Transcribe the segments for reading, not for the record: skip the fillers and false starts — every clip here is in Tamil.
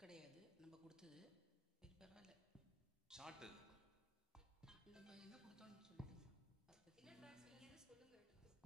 கிடையாது நம்ம கொடுத்தது. பரவாயில்ல, ஷார்ட் நம்ம என்ன கொடுத்தோம்னு சொல்லிடுங்க.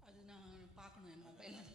அது நான் பார்க்கணும் என் மொபைலில்.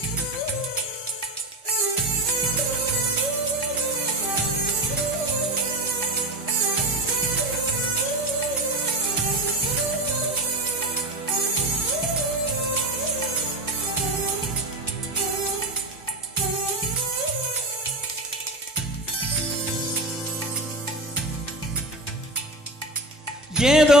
ஏதோ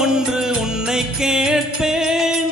ஒன்று உன்னை கேட்பேன்,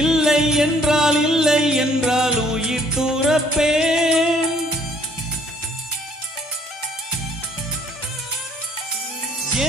இல்லை என்றால் உயிர் துறப்பேன்.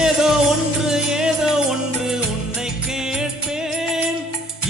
ஏதோ ஒன்று உன்னை கேட்பேன்,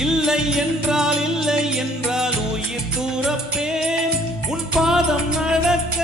இல்லை என்றால் உயிர் துறப்பேன். உன் பாதம் நடக்க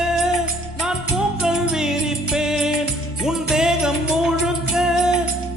நான் பூக்கள் விரிப்பேன், உன் தேகம் முழுக்க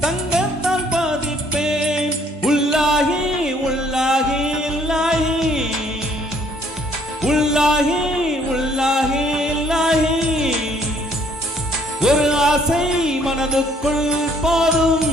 தங்கத்தால் பாதிப்பேன். உள்ளாகி உள்ளாகி இல்லாகி, உள்ளாகி உள்ளாகி இல்லாகி, ஒரு ஆசை மனதுக்குள் போதும்,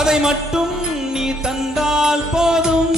அதை மட்டும் நீ தந்தால் போதும்.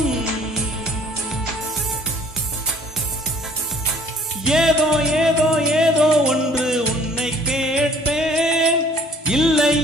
ஏதோ ஒன்று உன்னை கேட்பேன், இல்லை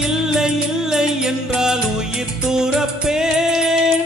என்றால் உயிர் துறப்பேன்.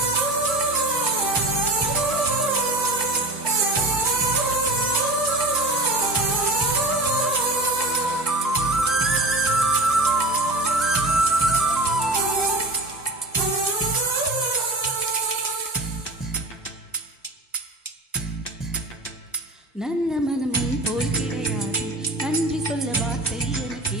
நல்ல மனமும் போல் கிடையாது, நன்றி சொல்ல வார்த்தை எனக்கு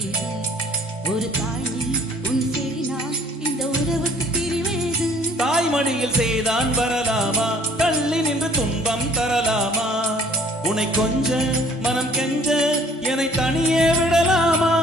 ஒரு தாய் நீ உன் செய்தால் இந்த உறவுக்கு பிரிவேது. தாய்மடியில் செய்தான் வரலாமா, தள்ளி நின்று துன்பம் தரலாமா, உன்னை கொஞ்ச மனம் கெஞ்ச என்னை தனியே விடலாமா.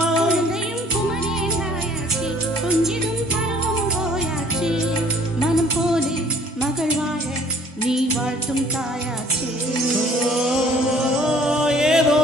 கொஞ்சிடும் பருவம் போயாச்சு, மனம் போலே மகள் வாழ நீ வாழ்த்தும் தாயாச்சு. ஏதோ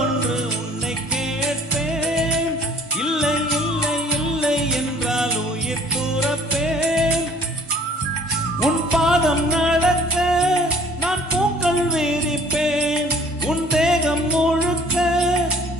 ஒன்று உன்னை கேட்பேன், இல்லை என்றால் உயிர் துறப்பேன். உன் பாதம் நடக்க நான் பூக்கள் விரிப்பேன், உன் தேகம் முழுக்க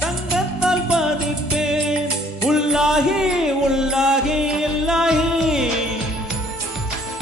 தங்கத்தால் பாதிப்பேன். உள்ளாகி உள்ளாகி இல்லாகி,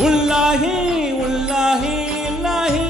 உள்ளாகி உள்ளாகி இல்லாகி,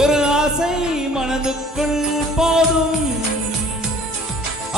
ஒரு ஆசை மனதுக்குள் போதும்,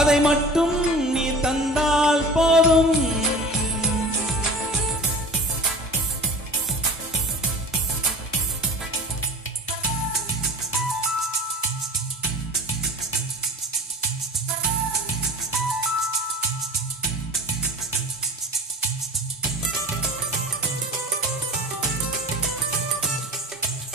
அதை மட்டும் நீ தந்தால் போதும்.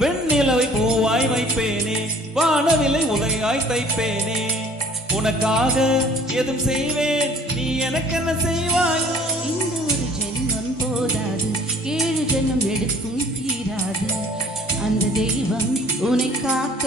வெண்ணிலவை பூவாய் வைப்பேனே, வானவிலை உதையாய் தைப்பேனே, உனக்காக எதுவும் செய்வேன், நீ எனக்கு என்ன செய்வாயோ? இந்த ஒரு ஜென்மம் போதாது, 7 ஜென்மம் எடுக்கும் தீராது. அந்த தெய்வம் உன்னை காக்க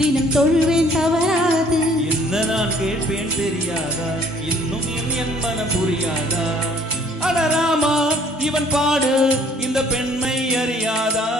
தினம் தொழுவேன் தவறாது. என்ன நான் கேட்பேன் தெரியாதா, இன்னும் என் மனம் புரியாதா? அடராமா இவன் பாடு இந்த பெண்மை அறியாதா?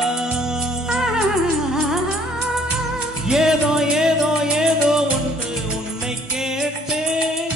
ஏதோ ஏதோ ஏதோ ஒன்று உன்னை கேட்பேன்,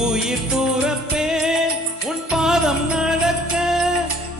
உயிர் தூரப்பேன், உன் பாதம் நடக்க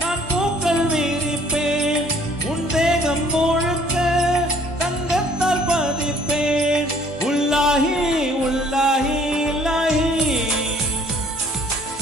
நான் பூக்கள் விரிப்பேன், உன் தேகம் முழுக்க தங்கத்தால் பதிப்பேன். உள்ளாஹி உள்ளாஹி உள்ளாஹி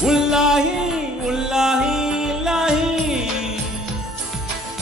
உள்ளாஹி உள்ளாஹி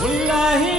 உள்ளாஹி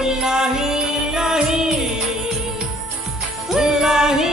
உள்ளாஹி உள்ளாஹி உள்ளாஹி